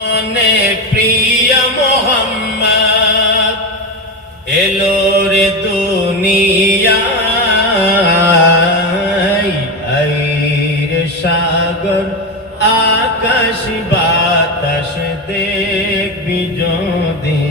মনে প্রিয় মোহাম্মদ এলো রে দুনিয়ায়, আইরে সাগর আকাশ বাতাস দেখবি যদি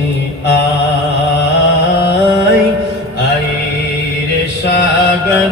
আইরে সাগর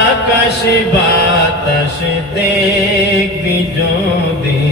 আকাশ বাতাস দেখবি যদি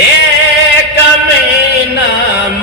দেখ আমিনা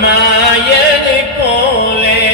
মায়ের কোলে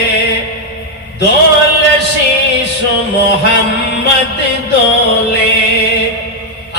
দোল শিশু মোহাম্মদ দোলে,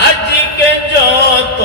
আজকে যত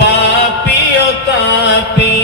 পাপী ও তাপী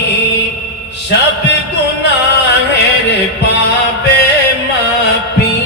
সব গুনাহের পাবে মাপি,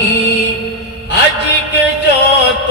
আজকে যত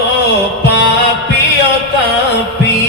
পাপী ও তাপী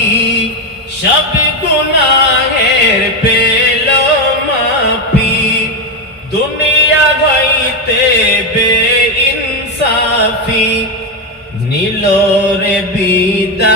সব গুনাহের পেল মাপি, দুনিয়া হইতে বেইনসাফি নিল রে বিদায়,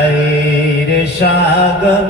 আইরে সাগর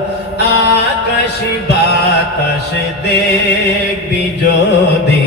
আকাশ বাতাস দেখবি যদি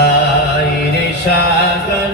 আইরে সাগর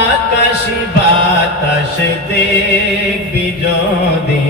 আকাশ বাতাস দেখবি যদি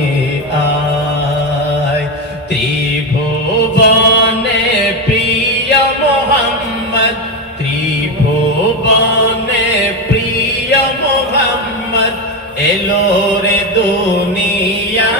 ত্রিভুবনে প্রিয় মোহাম্মদ, ত্রিভুবনে প্রিয় মোহাম্মদ এলো রে দুনিয়ায়,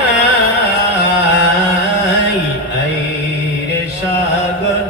আইরে সাগর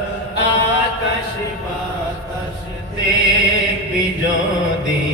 আকাশ বাতাস দেখবি যদি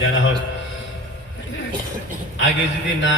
জানা হোক আগে যদি না